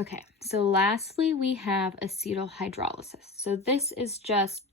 Okay, so lastly, we have acetal hydrolysis. So this is just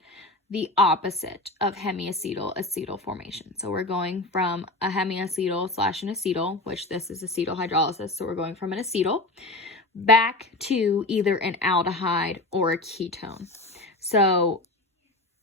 the opposite of hemiacetal-acetal formation. So we're going from a hemiacetal / an acetal, which this is acetal hydrolysis. So we're going from an acetal back to either an aldehyde or a ketone. So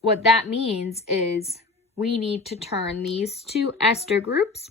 what that means is we need to turn these two ester groups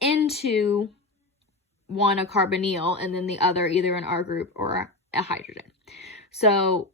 into one a carbonyl and then the other either an R group or a hydrogen. So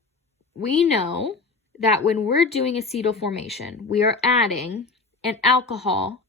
we know that when we're doing acetal formation, we are adding an alcohol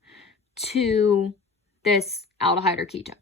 to this aldehyde or ketone.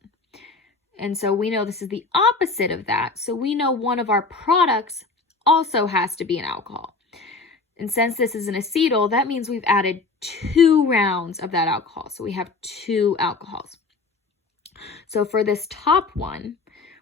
And so we know this is the opposite of that. So we know one of our products also has to be an alcohol. And since this is an acetal, that means we've added 2 rounds of that alcohol. So we have 2 alcohols. So for this top one,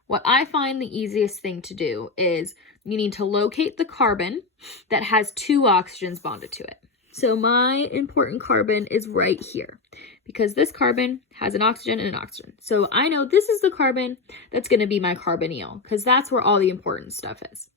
what I find the easiest thing to do is you need to locate the carbon that has 2 oxygens bonded to it. So my important carbon is right here because this carbon has an oxygen and an oxygen. So I know this is the carbon that's going to be my carbonyl because that's where all the important stuff is.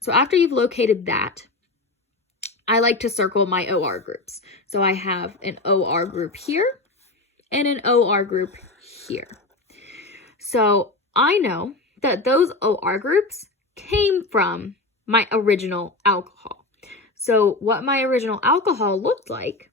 So after you've located that, I like to circle my OR groups. So I have an OR group here and an OR group here. So I know that those OR groups came from my original alcohol. So what my original alcohol looked like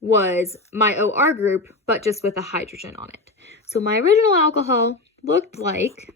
was my OR group, but just with a hydrogen on it. So my original alcohol looked like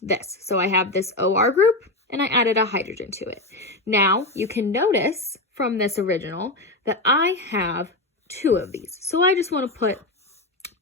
this. So I have this OR group and I added a hydrogen to it. Now you can notice from this original that I have 2 of these. So I just want to put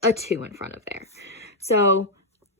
a 2 in front of there. So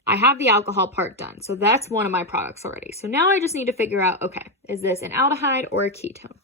I have the alcohol part done. So that's one of my products already. So now I just need to figure out, okay, is this an aldehyde or a ketone?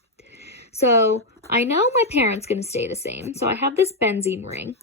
So I know my parent's going to stay the same. So I have this benzene ring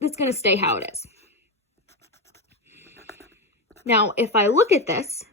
that's going to stay how it is. Now, if I look at this,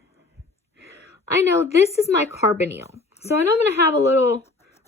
I know this is my carbonyl. So I know I'm going to have a little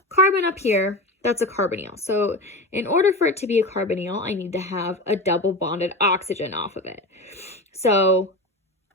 carbon up here. That's a carbonyl. So in order for it to be a carbonyl, I need to have a double bonded oxygen off of it. So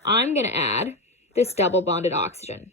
I'm going to add this double bonded oxygen.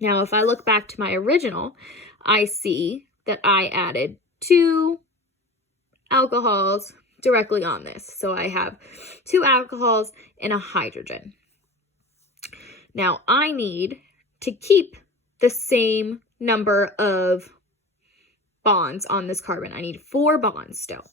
Now, if I look back to my original, I see that I added 2 alcohols directly on this. So I have 2 alcohols and a hydrogen. Now I need to keep the same number of bonds on this carbon. I need 4 bonds still.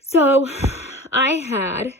So I had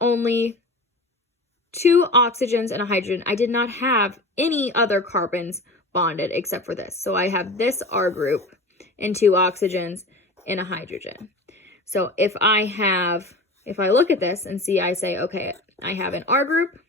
only 2 oxygens and a hydrogen. I did not have any other carbons bonded except for this. So I have this R group and 2 oxygens and a hydrogen. So if I look at this and see, I say, okay, I have an R group,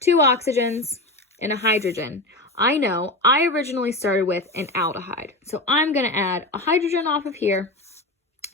2 oxygens, and a hydrogen. I know I originally started with an aldehyde. So I'm going to add a hydrogen off of here,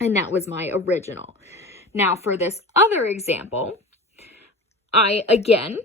and that was my original. Now for this other example, I again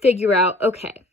figure out, okay,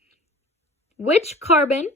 which carbon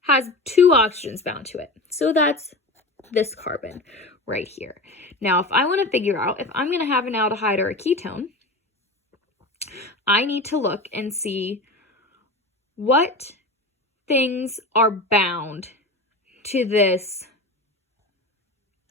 has 2 oxygens bound to it? So that's this carbon right here. Now, if I want to figure out if I'm going to have an aldehyde or a ketone, I need to look and see what things are bound to this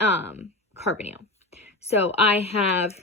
carbonyl. So I have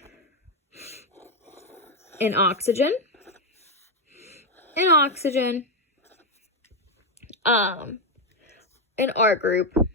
an oxygen, an R group,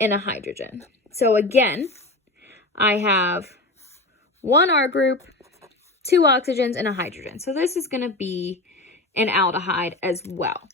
and a hydrogen. So again, I have 1 R group, 2 oxygens, and a hydrogen. So this is going to be an aldehyde as well.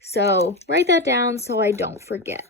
So write that down so I don't forget.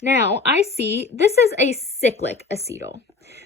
Now I see this is a cyclic acetal.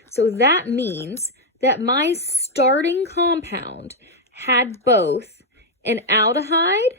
So that means that my starting compound had both an aldehyde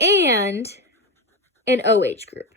and an OH group.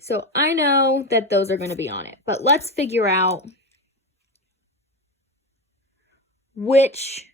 So I know that those are going to be on it, but let's figure out which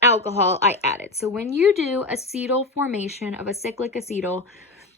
alcohol I added. So when you do acetal formation of a cyclic acetal,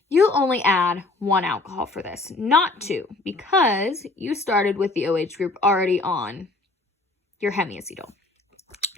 you only add 1 alcohol for this, not 2, because you started with the OH group already on your hemiacetal.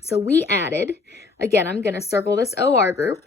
So we added, again, I'm going to circle this OR group.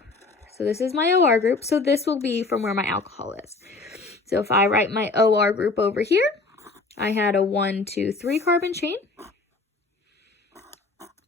So this is my OR group. So this will be from where my alcohol is. So if I write my OR group over here, I had a 1, 2, 3 carbon chain.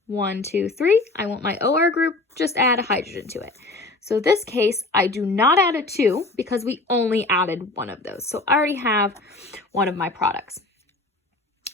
1, 2, 3. I want my OR group, just add a hydrogen to it. So this case, I do not add a 2 because we only added 1 of those. So I already have one of my products.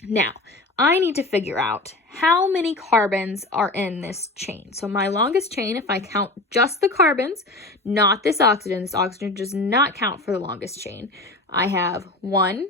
Now, I need to figure out how many carbons are in this chain. So my longest chain, if I count just the carbons, not this oxygen does not count for the longest chain. I have 1,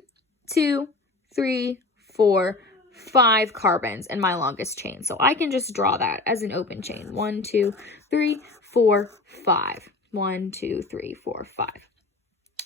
2, 3, 4, 5 carbons in my longest chain. So I can just draw that as an open chain. 1, 2, 3, 4, 5. 1, 2, 3, 4, 5.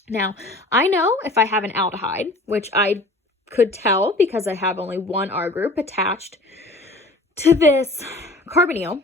Now, I know if I have an aldehyde, which I could tell because I have only 1 R group attached to this carbonyl,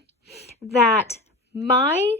that my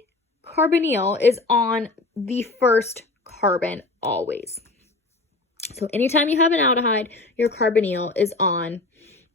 carbonyl is on the first carbon always. So anytime you have an aldehyde, your carbonyl is on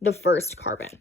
the first carbon.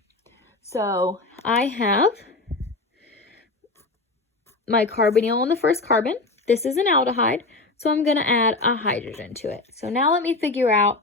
So I have my carbonyl on the first carbon. This is an aldehyde, so I'm going to add a hydrogen to it. So now let me figure out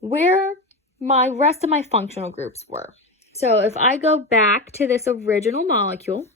where my rest of my functional groups were. So if I go back to this original molecule,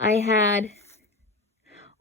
I had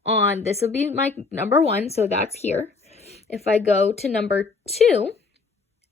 on, this will be my number 1, so that's here. If I go to number 2,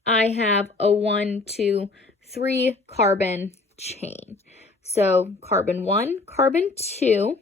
I have a 1, 2, 3 carbon chain. So carbon 1, carbon 2,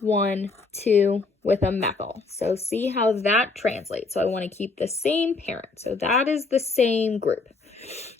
1, 2 with a methyl. So see how that translates. So I want to keep the same parent. So that is the same group.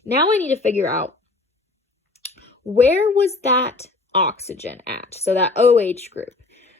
Now I need to figure out where was that oxygen at? So that OH group.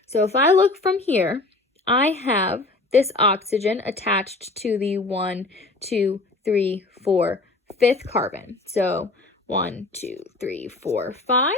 So if I look from here, I have this oxygen attached to the 1, 2, 3, 4, 5th carbon. So 1, 2, 3, 4, 5.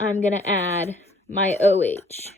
I'm going to add my OH.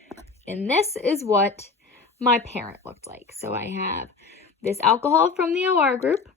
And this is what my parent looked like. So I have this alcohol from the OR group,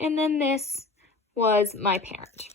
and then this was my parent.